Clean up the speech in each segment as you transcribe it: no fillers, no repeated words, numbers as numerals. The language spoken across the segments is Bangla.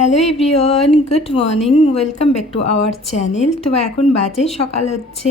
Hello everyone, good morning, welcome back to our channel. তো এখন বাজে সকাল হচ্ছে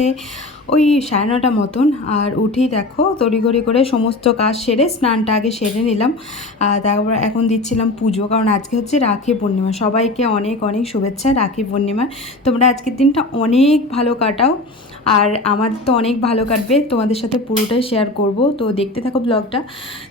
ওই 9:30 মতন। আর উঠেই দেখো তড়িঘড়ি করে সমস্ত কাজ সেরে স্নানটা আগে সেরে নিলাম। তারপর এখন দিচ্ছিলাম পুজো, কারণ আজকে হচ্ছে রাখি পূর্ণিমা। সবাইকে অনেক অনেক শুভেচ্ছা রাখি পূর্ণিমা। তোমরা আজকের দিনটা অনেক ভালো কাটাও, আর আমাদের তো অনেক ভালো কাটবে। তোমাদের সাথে পুরোটাই শেয়ার করব, তো দেখতে থাকো ব্লগটা।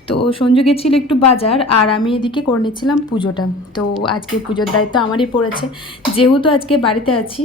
তো সঞ্জু গেছিল একটু বাজার, আর আমি এদিকে করে নিচ্ছিলাম পুজোটা। তো আজকে পুজোর দায়িত্ব আমারই পড়েছে, যেহেতু আজকে বাড়িতে আছি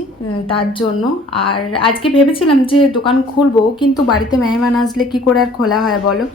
তার জন্য। আর আজকে ভেবেছিলাম যে দোকান খুলবো, কিন্তু বাড়িতে মেহমান আসলে কি করে আর খোলা হয় বলো।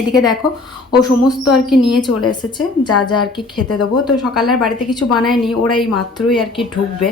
এদিকে দেখো ও সমস্ত আর কি নিয়ে চলে এসেছে, যা যা আর কি খেতে দেবো। তো সকালে আর বাড়িতে কিছু বানায়নি, ওরা এই মাত্রই আর কি ঢুকবে।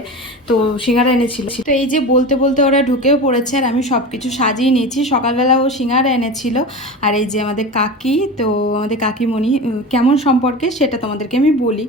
তো সিঙ্গারা এনেছিল, তো এই যে বলতে বলতে ওরা ঢুকেও পড়েছে, আর আমি সব কিছু সাজিয়ে নিয়েছি। সকালবেলা ও সিঙ্গারা এনেছিল। আর এই যে আমাদের কাকি, তো আমাদের কাকিমণি কেমন সম্পর্কে সেটা তোমাদেরকে আমি বলি।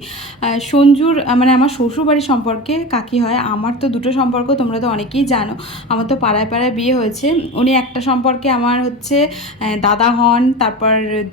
সঞ্জুর মানে আমার শ্বশুরবাড়ির সম্পর্কে কাকি হয়। আমার তো দুটো সম্পর্ক তোমরা তো অনেকেই জানো। আমার তো পাড়ায় পাড়ায় বিয়ে হয়েছে। উনি একটা সম্পর্কে আমার হচ্ছে দাদা হন, তারপর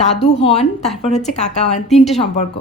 দাদু হন, তারপর হচ্ছে কাকা হন, তিনটে সম্পর্ক।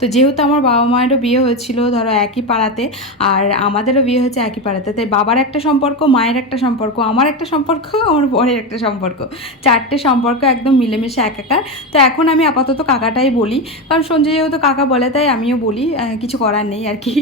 তো যেহেতু আমার বাবা মায়েরও বিয়ে হয়েছিল ধরো একই পাড়াতে, আর আমাদেরও বিয়ে হয়েছে একই পাড়াতে, তাই বাবার একটা সম্পর্ক, মায়ের একটা সম্পর্ক, আমার একটা সম্পর্ক, আমার বোনের একটা সম্পর্ক, চারটে সম্পর্ক একদম মিলেমিশে একাকার। তো এখন আমি আপাতত কাকাটাই বলি, কারণ সঞ্জয় যেহেতু কাকা বলে তাই আমিও বলি, কিছু করার নেই আর কি।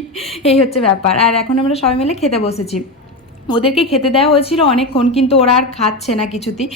এই হচ্ছে ব্যাপার। আর এখন আমরা সবাই মিলে খেতে বসেছি। ওদেরকে খেতে দেওয়া হয়েছিল অনেকক্ষণ, কিন্তু ওরা আর খাচ্ছে না কিছুতেই।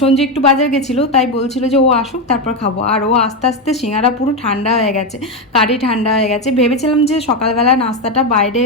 সঞ্জয় একটু বাজার গেছিলো, তাই বলছিল যে ও আসুক তারপর খাবো। আর ও আস্তে আস্তে সিঙ্গারা পুরো ঠান্ডা হয়ে গেছে, কারি ঠান্ডা হয়ে গেছে। ভেবেছিলাম যে সকালবেলা নাস্তাটা বাইরে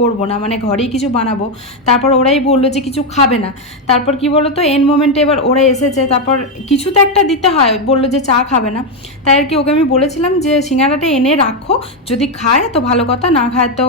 করবো না, মানে ঘরেই কিছু বানাবো। তারপর ওরাই বললো যে কিছু খাবে না। তারপর কি বলো তো, এন মোমেন্টে এবার ওরা এসেছে, তারপর কিছু তো একটা দিতে হয়। বললো যে চা খাবে না, তাই আর কি ওকে আমি বলেছিলাম যে সিঙ্গারাটা এনে রাখো, যদি খায় তো ভালো কথা, না খায় তো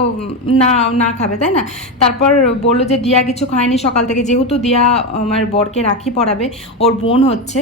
না না খাবে, তাই না। তারপর বললো যে দিয়া কিছু খায়নি সকাল থেকে, যেহেতু দিয়া আমার বরকে রাখি পরাবে, ওর বোন হচ্ছে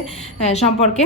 সম্পর্কে,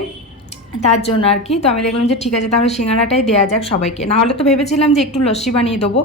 তার জন্য আর কি। তো আমি দেখলাম যে ঠিক আছে, তাহলে সিঙ্গারাটাই দেওয়া যাক সবাইকে। না হলে তো ভেবেছিলাম যে একটু লস্যি বানিয়ে দেবো,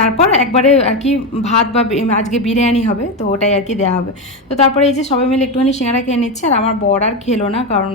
তারপর একবারে আর কি ভাত বা আজকে বিরিয়ানি হবে, তো ওটাই আর কি দেওয়া হবে। তো তারপরে এই যে সবাই মিলে একটুখানি সিঙ্গারা খেয়ে নিচ্ছে। আর আমার বর আর খেলো না, কারণ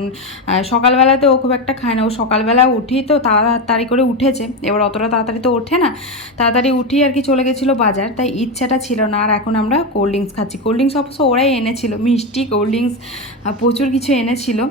সকালবেলাতে ও খুব একটা খায় না। ও সকালবেলা উঠি তো তাড়াতাড়ি করে উঠেছে, এবার অতটা তাড়াতাড়ি তো ওঠে না। তাড়াতাড়ি উঠি আর কি চলে গেছিলো বাজার, তাই ইচ্ছাটা ছিল না। আর এখন আমরা কোল্ড ড্রিঙ্কস খাচ্ছি। কোল্ড ড্রিঙ্কস অবশ্য ওরাই এনেছিল, মিষ্টি কোল্ড ড্রিঙ্কস প্রচুর কিছু এনেছিল।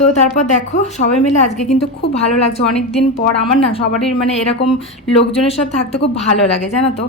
তো তারপর দেখো সবাই মিলে আজকে কিন্তু খুব ভালো লাগছে। অনেক দিন পর আমার না সবারই মানে এরকম লোকজনের সাথে থাকতে খুব ভালো লাগে, জানো তো।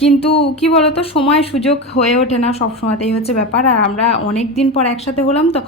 কিন্তু কি বলতো, সময় সুযোগ হয়ে ওঠে না সব সময়তেই, হচ্ছে ব্যাপার। আর আমরা অনেক দিন পর একসাথে হলাম, তো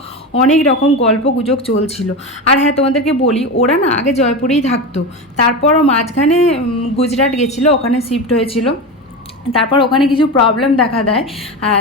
অনেক রকম গল্প গুজব চলছিল। আর হ্যাঁ, তোমাদেরকে বলি, ওরা না আগে জয়পুরেই থাকতো, তারপরও মাঝখানে গুজরাট গেছিলো, ওখানে শিফট হয়েছিল। তারপর ওখানে কিছু প্রবলেম দেখা দেয়,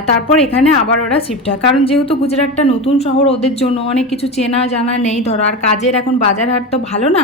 তারপর এখানে আবার ওরা শিফট হয়। কারণ যেহেতু গুজরাটটা নতুন শহর, ওদের জন্য অনেক কিছু চেনা জানা নেই ধরো, আর কাজের এখন বাজার হাট তো ভালো না,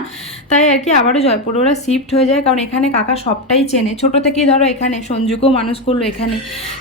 তাই আর কি আবারও জয়পুরে ওরা শিফট হয়ে যায়। কারণ এখানে কাকা সবটাই চেনে, ছোটো থেকেই ধরো এখানে সঞ্জুকেও মানুষ করলো এখানে।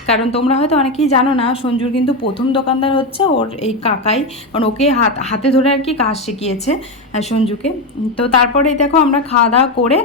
কারণ তোমরা হয়তো অনেকেই জানো না, সঞ্জুর কিন্তু প্রথম দোকানদার হচ্ছে ওর এই কাকাই, কারণ ওকে হাতে ধরে আর কি কাজ শিখিয়েছে সঞ্জুকে। তো তারপরে দেখো আমরা খাওয়া দাওয়া করে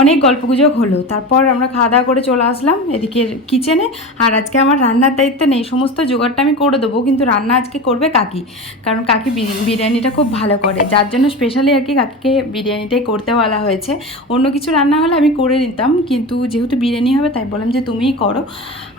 অনেক গল্পগুজব হলো, তারপর আমরা খাওয়া দাওয়া করে চলে আসলাম এদিকে কিচেনে। আর আজকে আমার রান্নার দায়িত্ব নেই, সমস্ত জোগাড়টা আমি করে দেবো, কিন্তু রান্না আজকে করবে কাকি। কারণ কাকি বিরিয়ানিটা খুব ভালো করে, যার জন্য স্পেশালি আর কি কাকিকে বিরিয়ানিটাই করতে বলা হয়েছে। অন্য কিছু রান্না হলে আমি করে নিতাম, কিন্তু যেহেতু বিরিয়ানি হবে তাই বললাম যে তুমিই করো।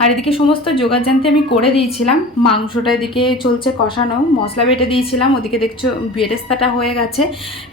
আর এদিকে সমস্ত জোগাড় জানতে আমি করে দিয়েছিলাম। মাংসটা এদিকে চলছে কষানো, মশলা বেটে দিয়েছিলাম, ওদিকে দেখছো বেরেস্তাটা হয়ে গেছে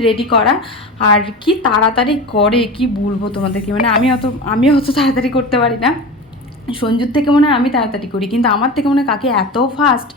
রেডি করা। আর কি তাড়াতাড়ি করে কি বলবো তোমাদেরকে, মানে আমি অত তাড়াতাড়ি করতে পারি না। সঞ্জুর থেকে মনে হয় আমি তাড়াতাড়ি করি, কিন্তু আমার থেকে মনে হয় কাকে এত ফাস্ট।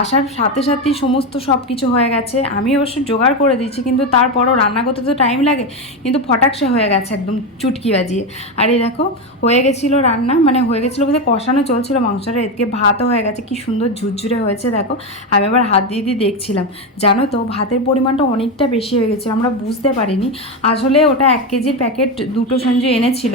আসার সাথে সাথেই সমস্ত সব কিছু হয়ে গেছে। আমি অবশ্য জোগাড় করে দিয়েছি, কিন্তু তারপরও রান্না করতে তো টাইম লাগে, কিন্তু ফটাকসে হয়ে গেছে একদম চুটকি বাজিয়ে। আর এই দেখো হয়ে গেছিলো রান্না, মানে হয়ে গেছিলো বলতে কষানো চলছিল মাংসটা, এদিকে ভাতও হয়ে গেছে, কি সুন্দর ঝুরঝুরে হয়েছে দেখো। আমি আবার হাত দিয়ে দিয়ে দেখছিলাম, জানো তো ভাতের পরিমাণটা অনেকটা বেশি হয়ে গেছিলো, আমরা বুঝতে পারিনি। আসলে ওটা 1 কেজির প্যাকেট দুটো সঞ্জু এনেছিল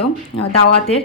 দাওয়াতের।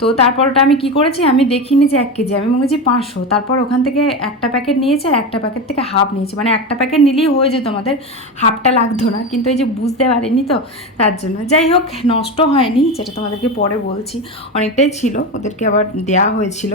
তো তারপর ওটা আমি কী করেছি, আমি দেখিনি যে 1 কেজি, আমি মনে করছি 500। তারপর ওখান থেকে একটা প্যাকেট নিয়েছে, আর একটা প্যাকেট থেকে হাফ নিয়েছি, মানে একটা প্যাকেট নিলেই হয়ে যেত আমাদের, হাফটা লাগতো না। কিন্তু এই যে বুঝতে পারিনি তো, তার জন্য। যাই হোক, নষ্ট হয়নি, যেটা তোমাদেরকে পরে বলছি, অনেকটাই ছিল, ওদেরকে আবার দেয়া হয়েছিল।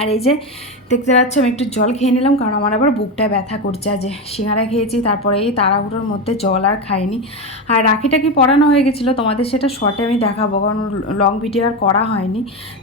আর এই যে দেখতে পাচ্ছি আমি একটু জল খেয়ে নিলাম, কারণ আমার আবার বুকটায় ব্যথা করছে। আজ সিঙ্গারা খেয়েছি, তারপরে এই তাড়াহুড়োর মধ্যে জল আর খাইনি। আর রাখিটা কি পরানো হয়ে গেছিলো, তোমাদের সেটা শর্টে আমি দেখাবো, কারণ লং ভিডিও আর করা হয়নি।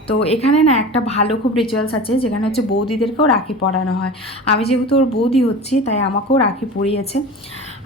তো এখানে না একটা ভালো খুব রিচুয়ালস আছে, যেখানে হচ্ছে বৌদিদেরকেও রাখি পরানো হয়। আমি যেহেতু ওর বৌদি হচ্ছি, তাই আমাকেও রাখি পরিয়েছে।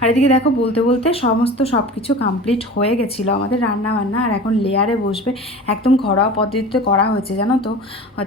আর এদিকে দেখো বলতে বলতে সব কিছু কমপ্লিট হয়ে গেছিলো আমাদের রান্না বান্না। আর এখন লেয়ারে বসবে, একদম ঘরোয়া পদ্ধতিতে করা হয়েছে জানো তো।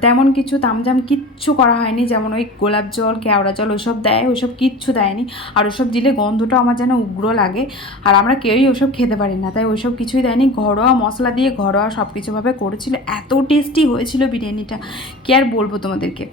তেমন কিছু তামজাম কিচ্ছু করা হয়নি, যেমন ওই গোলাপ জল কেওড়া জল ওইসব দেয়, ওইসব কিচ্ছু দেয়নি। আর ওইসব দিলে গন্ধটা আমার যেন উগ্র লাগে, আর আমরা কেউই ওইসব খেতে পারি না, তাই ওইসব কিছুই দেয়নি। ঘরোয়া মশলা দিয়ে ঘরোয়া সব কিছুভাবে করেছিল, এত টেস্টি হয়েছিল বিরিয়ানিটা, কি আর বলবো তোমাদেরকে।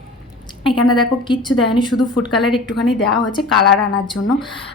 এখানে দেখো কিচ্ছু দেয়নি, শুধু ফুড কালার একটুখানি দেওয়া হয়েছে কালার আনার জন্য।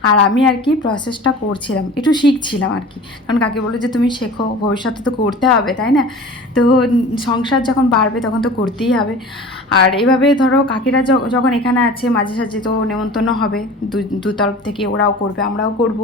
আর আমি আর কি প্রসেসটা করছিলাম, একটু শিখছিলাম আর কি, কারণ কাকে বলে যে তুমি শেখো, ভবিষ্যতে তো করতে হবে তাই না। তো সংসার যখন বাড়বে তখন তো করতেই হবে। আর এইভাবে ধরো কাকিরা যখন এখানে আছে মাঝে সাঝে তো নেমন্তন্ন হবে, দু তরফ থেকে, ওরাও করবে আমরাও করব,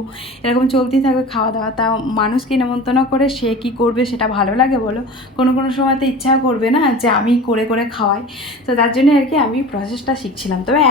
এরকম চলতেই থাকবে খাওয়া দাওয়া। তা মানুষকে নেমন্তন্ন করে সে কি করবে সেটা ভালো লাগে বলো? কোনো সময় তো ইচ্ছা করবে না যে আমি করে করে খাওয়াই। তো তার জন্য আর কি আমি প্রসেসটা শিখছিলাম, তবে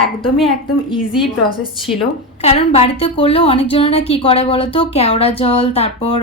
একদম ইজি প্রসেস ছিল। কারণ বাড়িতে করলেও অনেকজনেরা কী করে বলো তো, কেওড়া জল তারপর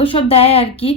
ওইসব দেয় আর কি,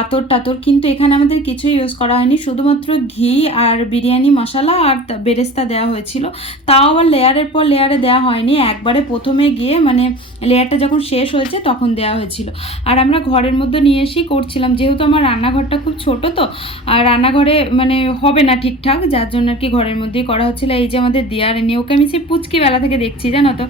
আতর টাতর, কিন্তু এখানে আমাদের কিছুই ইউজ করা হয়নি, শুধুমাত্র ঘি আর বিরিয়ানি মশলা আর বেরেস্তা দেওয়া হয়েছিল। তাও আবার লেয়ারের পর লেয়ারে দেওয়া হয়নি, একবারে প্রথমে গিয়ে মানে লেয়ারটা যখন শেষ হয়েছে তখন দেওয়া হয়েছিল। আর আমরা ঘরের মধ্যে নিয়ে এসেই করছিলাম, যেহেতু আমার রান্নাঘরটা খুব ছোট, তো আর রান্নাঘরে মানে হবে না ঠিকঠাক, যার জন্য আর কি ঘরের মধ্যেই করা হচ্ছিলো। এই যে আমাদের দিয়ারিনী, ওকে আমি সেই পুচকি বেলা থেকে দেখছি জানো তো,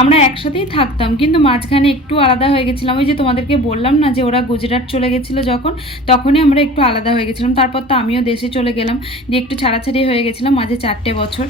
আমরা একসাথেই থাকতাম, কিন্তু মাঝখানে একটু আলাদা হয়ে গেছিলাম। ওই যে তোমাদেরকে বললাম না যে ওরা গুজরাট চলে গেছিলো যখন, তখনই আমরা একটু আলাদা হয়ে গেছিলাম। তারপর তো আমিও দেশে চলে গেলাম, দিয়ে একটু ছাড়াছাড়ি হয়ে গেছিলাম, মাঝে 4টে বছর।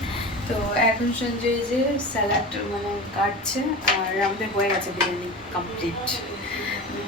তো এখন সঞ্জয় যে স্যালাড মানে কাটছে, আর আমাদের হয়ে গেছে বিরিয়ানি কমপ্লিট,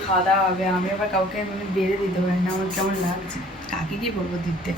খাওয়া দাওয়া হবে। আমি আবার কাউকে মানে বেড়ে দিতে পারি না, আমার কেমন লাগছে, কাকে কি বলবো দিতে,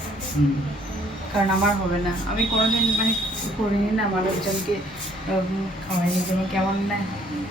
কারণ আমার হবে না। আমি কোনোদিন মানে করিনি না মানুষজনকে খাওয়াইনি, যেমন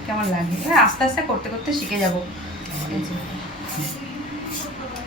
কেমন লাগে, আস্তে আস্তে করতে করতে শিখে যাবো,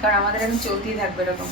কারণ আমাদের এখন চলতেই থাকবে এরকম,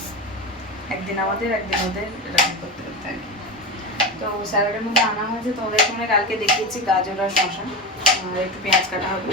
একদিন আমাদের একদিন ওদের, এরকম করতে করতে আর কি। তো স্যালাডের মধ্যে আনা হয়েছে, তোমাদের এখানে কালকে দেখিয়েছি গাজর আর শসা, আর একটু পেঁয়াজ কাটা হবে।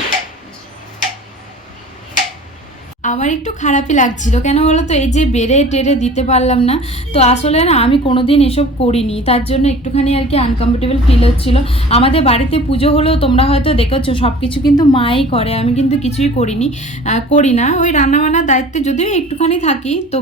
আমার একটু খারাপই লাগছিল, কেন বলো তো, এই যে বেড়ে টেরে দিতে পারলাম না, তো আসলে না আমি কোনোদিন এসব করিনি, তার জন্য একটুখানি আর কি আনকমফোর্টেবল ফিল হচ্ছিলো। আমাদের বাড়িতে পুজো হলেও তোমরা হয়তো দেখেছো সব কিছু কিন্তু মাই করে, আমি কিন্তু কিছুই করি না। ওই রান্নাবান্নার দায়িত্বে যদিও একটুখানি থাকি, তো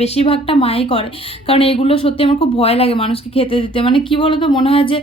বেশিরভাগটা মাই করে, কারণ এগুলো সত্যি আমার খুব ভয় লাগে মানুষকে খেতে দিতে। মানে কি বলো তো, মনে হয় যে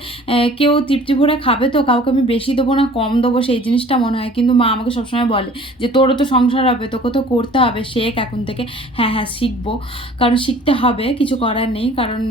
কেউ তৃপ্তি ভরে খাবে, তো কাউকে আমি বেশি দেবো না কম দেবো, সেই জিনিসটা মনে হয়। কিন্তু মা আমাকে সবসময় বলে যে তোরও তো সংসার হবে, তোকে তো করতে হবে, শেখ এখন থেকে। হ্যাঁ শিখবো, কারণ শিখতে হবে, কিছু করার নেই, কারণ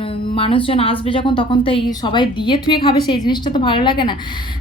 মানুষজন আসবে যখন, তখন তো এই সবাই দিয়ে থুয়ে খাবে, সেই জিনিসটা তো ভালো লাগে না,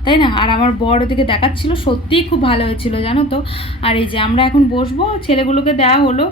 তাই না? আর আমার বড় ওদিকে দেখাচ্ছিল, সত্যিই খুব ভালো হয়েছিল জানো তো। আর এই যে আমরা এখন বসবো, ছেলেগুলোকে দেওয়া হলো,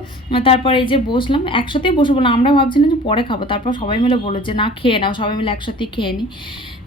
তারপর এই যে বসলাম, একসাথেই বসবো না, আমরা ভাবছিলাম যে পরে খাবো, তারপর সবাই মিলে বললো যে না খেয়ে নাও, সবাই মিলে একসাথেই খেয়ে নিই।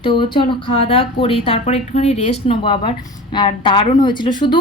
তো চলো খাওয়া দাওয়া করি, তারপরে একটুখানি রেস্ট নেবো আবার। আর দারুণ হয়েছিল, শুধু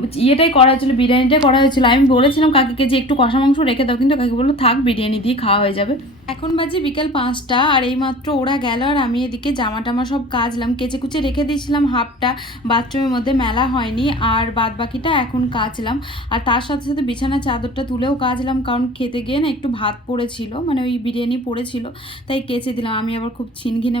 ইয়েটাই করা হয়েছিলো, বিরিয়ানিটাই করা হয়েছিলো। আমি বলেছিলাম কাকিকে যে একটু কষা মাংস রেখে দাও, কিন্তু কাকি বললো থাক, বিরিয়ানি দিয়ে খাওয়া হয়ে যাবে। এখন বাজে বিকেল 5টা, আর এইমাত্র ওরা গেল, আর আমি এদিকে জামা টামা সব কাচলাম, কেচে কুচে রেখে দিয়েছিলাম হাফটা, বাথরুমের মধ্যে মেলা হয়নি, আর বাদ বাকিটা এখন কাচলাম। আর তার সাথে সাথে বিছানা চাদরটা তুলেও কাচলাম, কারণ খেতে গিয়ে না একটু ভাত পড়েছিল, মানে ওই বিরিয়ানি পড়েছিল, তাই কেচে দিলাম। আমি আবার খুব ছিনঘিনে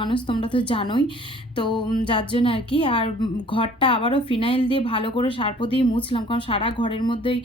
মানুষ, তোমরা তো জানোই, তো যার জন্য আর কি। আর ঘরটা আবারও ফিনাইল দিয়ে ভালো করে সার্প দিয়ে মুছলাম, কারণ সারা ঘরের মধ্যেই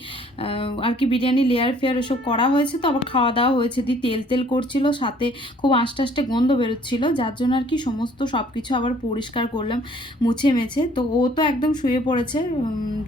আর কি বিরিয়ানি লেয়ার ফেয়ার এসব করা হয়েছে, তো আবার খাওয়া দাওয়া হয়েছে, দিয়ে তেল করছিল, সাথে খুব আস্তে গন্ধ বেরোচ্ছিল, যার জন্য আর কি সমস্ত সব কিছু আবার পরিষ্কার করলাম মুছে মেছে। তো ও তো একদম শুয়ে পড়েছে,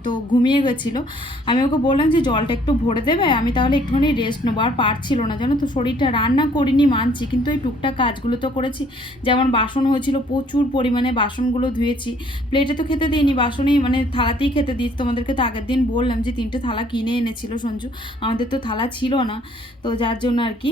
তো ঘুমিয়ে গেছিলো। আমি ওকে বললাম যে জলটা একটু ভরে দেবে, আমি তাহলে একটুখানি রেস্ট নেবো। আর পারছিল না জানো তো, শরীরটা, রান্না করিনি মানছি, কিন্তু ওই টুকটাক কাজগুলো তো করেছি, যেমন বাসন হয়েছিল প্রচুর পরিমাণে, বাসনগুলো ধুয়েছি, প্লেটে তো খেতে দিইনি, বাসনেই মানে থালাতেই খেতে দিই। তোমাদেরকে তো আগের দিন বললাম যে 3টে থালা কিনে এনেছিল সঞ্জু, আমাদের তো থালা ছিল না, তো যার জন্য আর কি।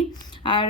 আর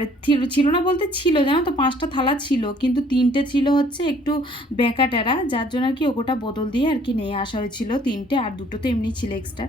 ছিল না বলতে ছিল জানো তো, 5টা থালা ছিল, কিন্তু 3টে ছিল হচ্ছে একটু বেঁকা টেরা, যার জন্য আর কি ওটা বদল দিয়ে আর কি নিয়ে আসা হয়েছিল 3টে, আর 2টো তো এমনি ছিল এক্সট্রা।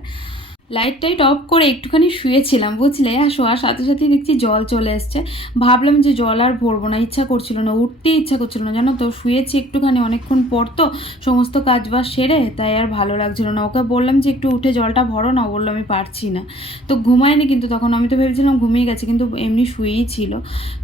লাইট টাইট অফ করে একটুখানি শুয়েছিলাম বুঝলে, আর শোয়ার সাথে সাথে দেখছি জল চলে এসছে। ভাবলাম যে জল আর ভরবো না, ইচ্ছা করছিল না, উঠতে ইচ্ছা করছিল না জানো তো। শুয়েছি একটুখানি অনেকক্ষণ পর তো সমস্ত কাজ বাজ সেরে, তাই আর ভালো লাগছিল না। ওকে বললাম যে একটু উঠে জলটা ভরো না, বললো আমি পারছি না। তো ঘুমায়নি কিন্তু তখন, আমি তো ভেবেছিলাম ঘুমিয়ে গেছে, কিন্তু এমনি শুয়েই ছিল।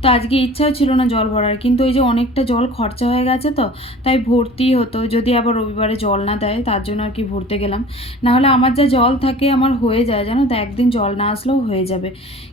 তো আজকে ইচ্ছাও ছিল না জল ভরার, কিন্তু ওই যে অনেকটা জল খরচা হয়ে গেছে তো, তাই ভর্তি হতো। যদি আবার রবিবারে জল না দেয় তার জন্য আর কি ভরতে গেলাম। নাহলে আমার যা জল থাকে আমার হয়ে যায় জানো তো, একদিন জল না আসলেও হয়ে যাবে।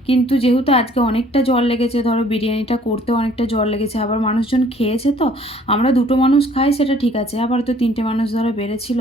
কিন্তু যেহেতু আজকে অনেকটা জল লেগেছে, ধরো বিরিয়ানিটা করতেও অনেকটা জল লেগেছে, আবার মানুষজন খেয়েছে তো, আমরা 2টো মানুষ খাই সেটা ঠিক আছে, আবার তো 3টে মানুষ ধরো বেড়েছিল।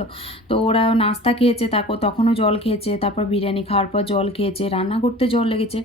তো ওরা নাস্তা খেয়েছে, তারপর তখনও জল খেয়েছে, তারপর বিরিয়ানি খাওয়ার পর জল খেয়েছে, রান্না করতে জল লেগেছে।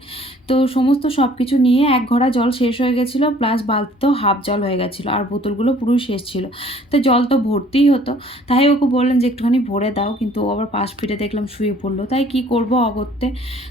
তো সমস্ত সব কিছু নিয়ে এক ঘড়া জল শেষ হয়ে গেছিলো, প্লাস বালতিতেও হাফ জল হয়ে গেছিলো, আর বোতলগুলো পুরোই শেষ ছিল। তো জল তো ভরতেই হতো, তাই ওকে বললাম যে একটুখানি ভরে দাও, কিন্তু ও আবার পাশ ফিরে দেখলাম শুয়ে পড়লো। তাই কি করব অগত্যে,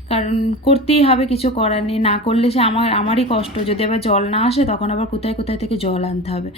কারণ করতেই হবে, কিছু করার নেই। না করলে সে আমারই কষ্ট, যদি আবার জল না আসে তখন আবার কোথায় কোথায় থেকে জল আনতে হবে।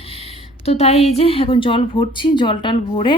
তো তাই এই যে এখন জল ভরছি, জল টল ভরে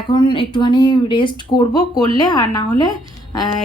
এখন একটুখানি রেস্ট করলে, আর না হলে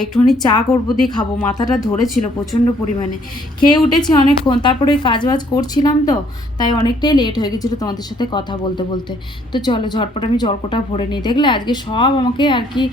একটুখানি চা করবো, দিয়ে খাবো। মাথাটা ধরেছিল প্রচণ্ড পরিমাণে, খেয়ে উঠেছি অনেকক্ষণ, তারপরে ওই কাজবাজ করছিলাম তো, তাই অনেকটাই লেট হয়ে গেছিলো তোমাদের সাথে কথা বলতে বলতে। তো চলো ঝটপট আমি জলকোটা ভরে নিই। দেখলে আজকে সব আমাকে আর কি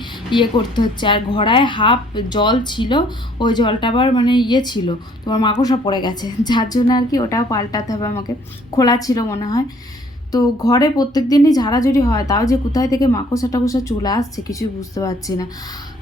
করতে হচ্ছে। আর ঘড়ায় হাফ জল ছিল, ওই জলটা আবার মানে ছিল, তোমার মাকড়সা পড়ে গেছে, যার জন্য আর কি ওটাও পাল্টাতে হবে আমাকে। খোলা ছিল মনে হয়। তো ঘরে প্রত্যেক দিনই ঝাড়াঝুড়ি হয়, তাও যে কোথায় থেকে মাকড়সা টাকড়সা চলে আসছে কিছুই বুঝতে পারছি না।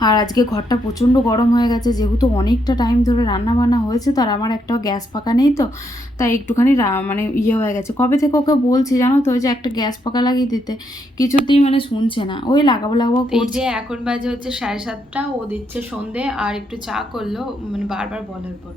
আর আজকে ঘরটা প্রচণ্ড গরম হয়ে গেছে, যেহেতু অনেকটা টাইম ধরে রান্না বান্না হয়েছে, তো আর আমার একটাও গ্যাস পাকা নেই তো, তাই একটুখানি মানে হয়ে গেছে। কবে থেকে ওকে বলছি জানো তো, ওই যে একটা গ্যাস পাকা লাগিয়ে দিতে, কিছুতেই মানে শুনছে না। ওই লাগাবো এই যে এখন বাজে হচ্ছে 7:30, ও দিচ্ছে সন্ধে, আর একটু চা করলো, মানে বারবার বলার পর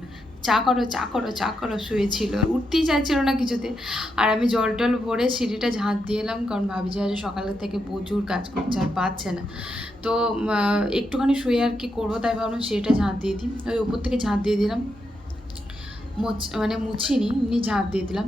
চা করো চা করো চা করো, শুয়েছিল, উঠতেই চাইছিল না কিছুতে। আর আমি জল টল ভরে সিঁড়িটা ঝাঁট দিয়ে এলাম, কারণ ভাবি যে আজ সকালের থেকে প্রচুর কাজ করছে আর পাচ্ছে না। তো একটুখানি শুয়ে আর কি করবো, তাই ভাবলাম সিঁড়িটা ঝাঁট দিয়ে দিই। ওই উপর থেকে ঝাঁট দিয়ে দিলাম, মানে মুছিনি, এমনি ঝাঁট দিয়ে দিলাম।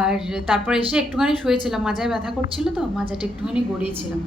আর তারপর এসে একটুখানি শুয়েছিলাম, মাজায় ব্যথা করছিল তো, মাজাটা একটুখানি গড়িয়েছিলাম।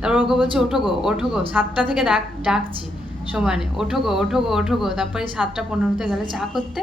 তারপর ওকে বলছে ওঠো গো ওঠো গো, 7টা থেকে ডাকছি সমানে, ওঠো গো ওঠো গো ওঠো গো। তারপরে 7:15 গেলে চা করতে,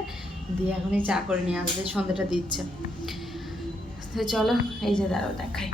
দিয়ে এখন এই চা করে নিয়ে আসবে, সন্ধ্যাটা দিচ্ছে। তো চলো, এই যে দাঁড়াও দেখাই,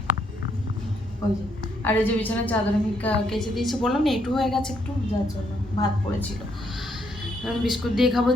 ওই যে, আর এই যে বিছানার চাদর আমি কেচে দিয়েছি, বললাম না একটু হয়ে গেছে একটু, যার জন্য ভাত পড়েছিল। বিস্কুট দিয়ে খাবো,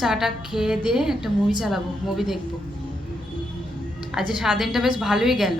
চাটা খেয়ে দিয়ে একটা মুভি চালাবো, মুভি দেখবো। আজ সারাদিনটা বেশ ভালোই গেল,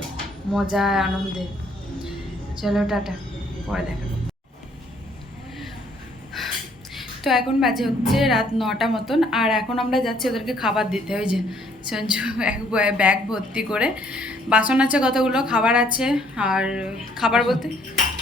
মজায় আনন্দে। চলো টাটা, পরে দেখা। তো এখন বাজে হচ্ছে রাত 9টা মতন, আর এখন আমরা যাচ্ছি ওদেরকে খাবার দিতে। ওই যে সঞ্জু এক ব্যাগ ভর্তি করে, বাসন আছে কতগুলো, খাবার আছে, আর খাবার বলতে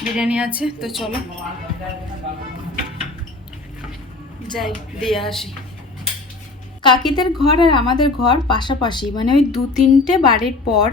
বিরিয়ানি আছে। তো চলো যাই দিয়ে আসি। কাকিদের ঘর আর আমাদের ঘর পাশাপাশি, মানে ওই 2-3টে বাড়ির পর।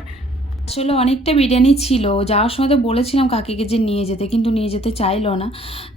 আসলে অনেকটা বিরিয়ানি ছিল, যাওয়ার সময় তো বলেছিলাম কাকিকে যে নিয়ে যেতে, কিন্তু নিয়ে যেতে চাইলো না।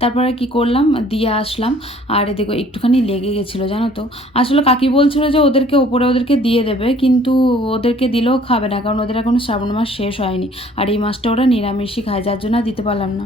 তারপরে কি করলাম, দিয়ে আসলাম। আর এদিকে একটুখানি লেগে গেছিলো জানো তো। আসলে কাকি বলছিল যে ওদেরকে দিয়ে দেবে, কিন্তু ওদেরকে দিলেও খাবে না, কারণ ওদের এখনো শ্রাবণ মাস শেষ হয়নি, আর এই মাসটা ওরা নিরামিষই খায়, যার জন্য দিতে পারলাম না।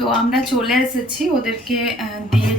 তো আমরা চলে এসেছি, ওদেরকে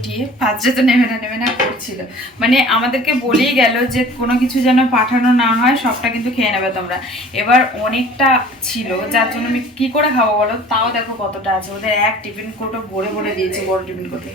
দিয়ে ফার্স্টে তো নেবে না করছিল, মানে আমাদেরকে বলেই গেল যে কোনো কিছু যেন পাঠানো না হয়, সবটা কিন্তু খেয়ে নেবে তোমরা। এবার অনেকটা ছিল, যার জন্য আমি কী করে খাবো বলো, তাও দেখো কতটা আছে। ওদের এক টিফিন কোটো ভরে ভরে দিয়েছে, বড় টিফিন কোটো।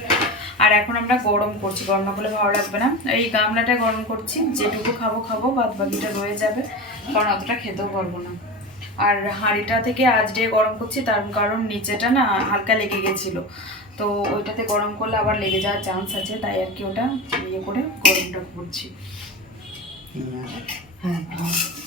আর এখন আমরা গরম করছি, গরম না করলে ভালো লাগবে না। এই গামলাটা গরম করছি, যেটুকু খাবো বাদ বাকিটা রয়ে যাবে, কারণ অতটা খেতেও পারবো না। আর হাঁড়িটা থেকে আজকে গরম করছি, তার কারণ নিচেটা না হালকা লেগে গেছিলো, তো ওইটাতে গরম করলে আবার লেগে যাওয়ার চান্স আছে, তাই আর কি ওটা করে গরমটা করছি। হ্যাঁ,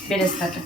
বেরেস্তাটা।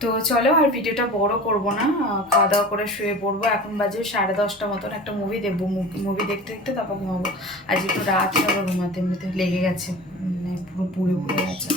তো চলো, আর ভিডিওটা বড় করব না, খাওয়া দাওয়া করে শুয়ে পড়বো। এখন বাজে 10:30 মতন, একটা মুভি দেখবো, মুভি দেখতে দেখতে তারপর ঘুমাবো। আজ একটু রাত হবে ঘুমাতে, এমনিতে লেগে গেছে, মানে পুরো পুড়ে গেছে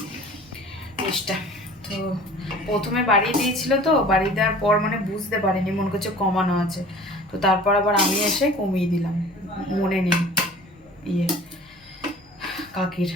জিনিসটা। তো প্রথমে বাড়িয়ে দিয়েছিল, তো বাড়িয়ে দেওয়ার পর মানে বুঝতে পারিনি, মনে করছে কমানো আছে, তো তারপর আবার আমি এসে কমিয়ে দিলাম, মনে নেই কাকির।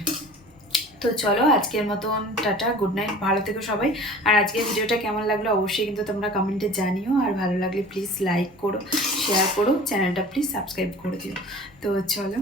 তো চলো আজকের মতন টাটা, গুড নাইট, ভালো থেকো সবাই। আর আজকের ভিডিওটা কেমন লাগলো অবশ্যই কিন্তু তোমরা কমেন্টে জানিও, আর ভালো লাগলে প্লিজ লাইক করো, শেয়ার করো, চ্যানেলটা প্লিজ সাবস্ক্রাইব করে দিও। তো চলো,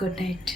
গুড নাইট,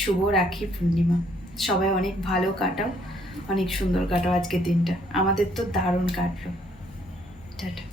শুভ রাখি পূর্ণিমা। সবাই অনেক ভালো কাটাও, অনেক সুন্দর কাটাও আজকের দিনটা, আমাদের তো দারুণ কাটলো। টাটা।